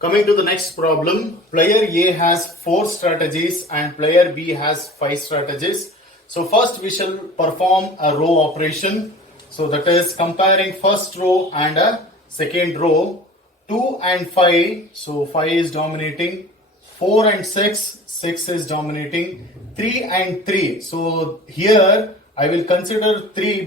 Coming to the next problem, player A has 4 strategies and player B has 5 strategies. So first we shall perform a row operation. So that is comparing first row and a second row. 2 and 5, so 5 is dominating. 4 and 6, 6 is dominating. 3 and 3, so here I will consider 3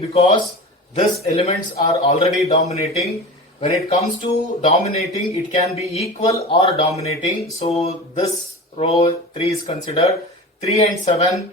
because these elements are already dominating. When it comes to dominating, it can be equal or dominating. So this row 3 is considered. 3 and 7,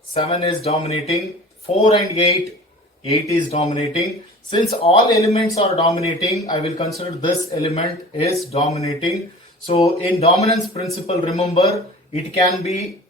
7 is dominating. 4 and 8, 8 is dominating. Since all elements are dominating, I will consider this element is dominating. So in dominance principle, remember, it can be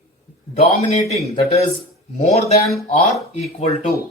dominating, that is more than or equal to.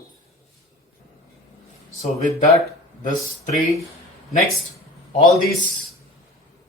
So with that, this 3. Next, all these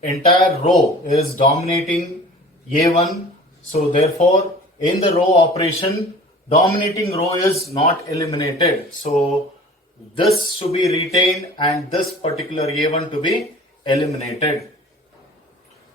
entire row is dominating A1. So therefore, in the row operation, dominating row is not eliminated. So this should be retained and this particular A1 to be eliminated.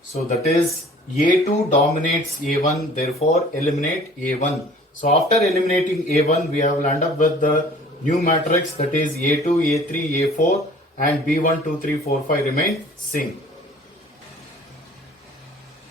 So that is A2 dominates A1, therefore eliminate A1. So after eliminating A1, we have landed up with the new matrix, that is A2, A3, A4 and B1, 2, 3, 4, 5 remain same.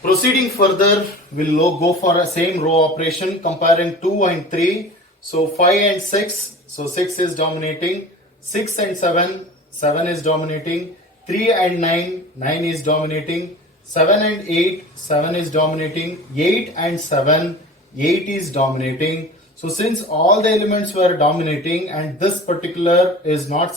Proceeding further, we'll go for a same row operation comparing 2 and 3. So 5 and 6, so 6 is dominating. 6 and 7, 7 is dominating. 3 and 9, 9 is dominating. 7 and 8, 7 is dominating. 8 and 7, 8 is dominating. So since all the elements were dominating and this particular is not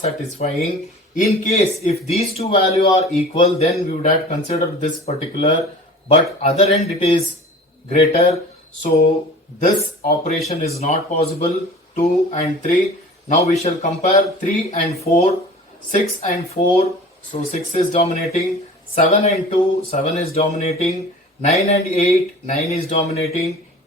satisfying, in case if these two values are equal, then we would have considered this particular, but other end it is greater. So this operation is not possible. 2 and 3. Now we shall compare 3 and 4, 6 and 4. So 6 is dominating. 7 and 2, 7 is dominating. 9 and 8, 9 is dominating.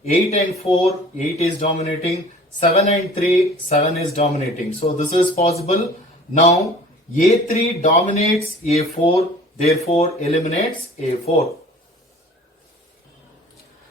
8 and 4, 8 is dominating. 7 and 3, 7 is dominating. So this is possible. Now A3 dominates A4, therefore eliminates A4.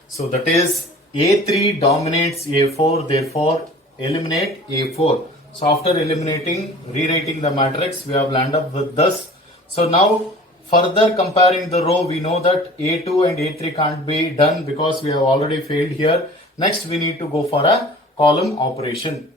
So that is A3 dominates A4, therefore eliminate A4. So after eliminating, rewriting the matrix, we have landed up with this. So now further comparing the row, we know that A2 and A3 can't be done because we have already failed here. Next we need to go for a column operation.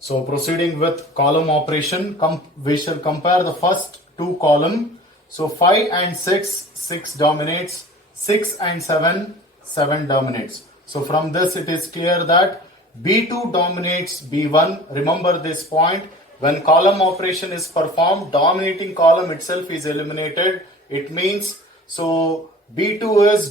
So proceeding with column operation, we shall compare the first two columns. So 5 and 6, 6 dominates. 6 and 7, 7 dominates. So from this it is clear that B2 dominates B1. Remember this point. When column operation is performed, dominating column itself is eliminated. It means, so B2 is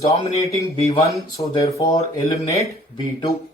dominating B1. So therefore eliminate B2.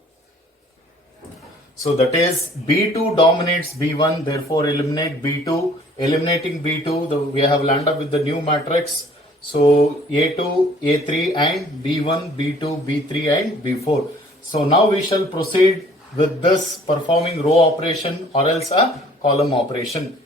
So that is B2 dominates B1, therefore eliminate B2. Eliminating B2, we have landed up with the new matrix. So A2, A3 and B1, B2, B3 and B4. So now we shall proceed with this performing row operation or else a column operation.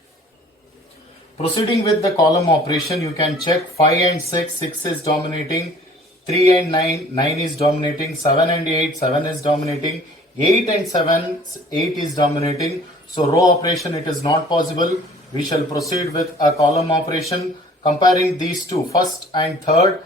Proceeding with the column operation, you can check 5 and 6, 6 is dominating. 3 and 9, 9 is dominating. 7 and 8, 7 is dominating. 8 and 7, 8 is dominating. So row operation it is not possible. We shall proceed with a column operation comparing these two, first and third.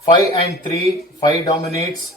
5 and 3, 5 dominates.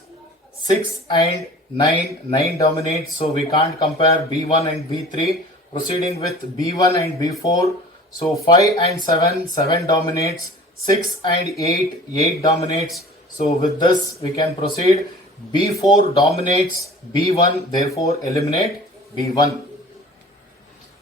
6 and 9, 9 dominates. So we can't compare B1 and B3. Proceeding with B1 and B4. So 5 and 7, 7 dominates. 6 and 8, 8 dominates. So with this we can proceed. B4 dominates B1, therefore eliminate B1.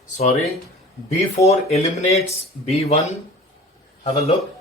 B4 eliminates B1. Have a look.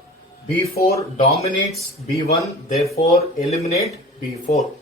B4 dominates B1, therefore eliminate B4.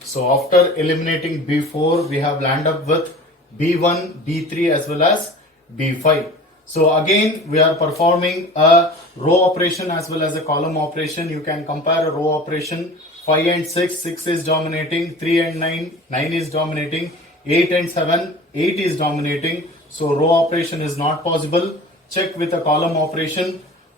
So after eliminating B4, we have landed up with B1, B3 as well as B5. So again, we are performing a row operation as well as a column operation. You can compare a row operation. 5 and 6, 6 is dominating. 3 and 9, 9 is dominating. 8 and 7, 8 is dominating. So row operation is not possible. Check with a column operation.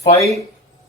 5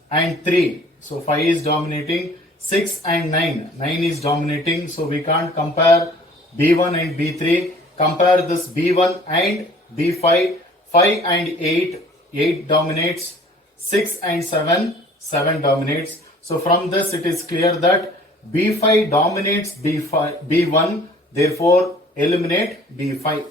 and 3. So 5 is dominating. 6 and 9. 9 is dominating. So we can't compare B1 and B3. Compare this B1 and B5. 5 and 8. 8 dominates. 6 and 7. 7 dominates. So from this it is clear that B5 dominates B1. Therefore eliminate B5.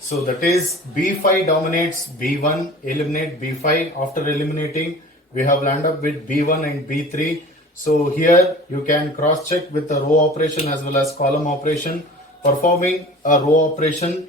So that is B5 dominates B1, eliminate B5. After eliminating, we have landed up with B1 and B3. So here you can cross check with the row operation as well as column operation. Performing a row operation,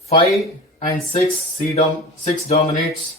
5 and 6, 6 dominates,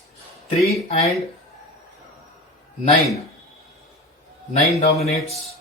3 and 9, 9 dominates.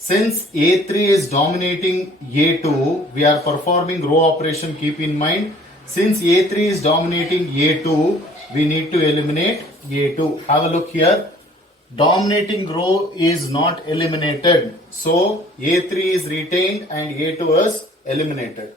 Since A3 is dominating A2, we are performing row operation. Keep in mind, since A3 is dominating A2, we need to eliminate A2. Have a look here. Dominating row is not eliminated. So A3 is retained and A2 is eliminated.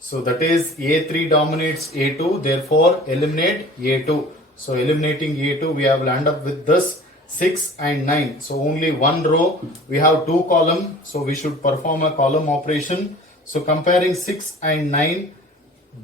So that is A3 dominates A2, therefore eliminate A2. So eliminating A2, we have landed up with this 6 and 9. So only one row, we have two column. So we should perform a column operation. So comparing 6 and 9,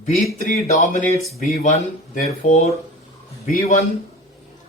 B3 dominates B1, therefore B1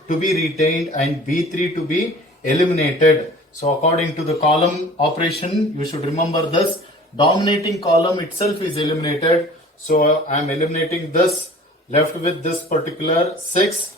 to be retained and B3 to be eliminated. So according to the column operation, you should remember this. Dominating column itself is eliminated. So I am eliminating this, left with this particular 6.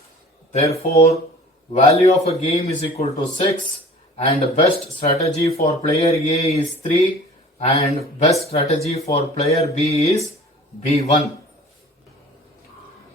Therefore, value of a game is equal to 6. And best strategy for player A is 3. And best strategy for player B is B1.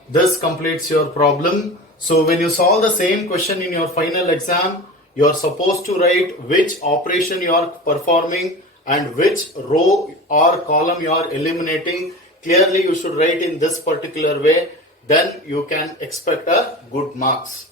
This completes your problem. So when you solve the same question in your final exam, you are supposed to write which operation you are performing and which row or column you are eliminating. Clearly you should write in this particular way. Then you can expect a good marks.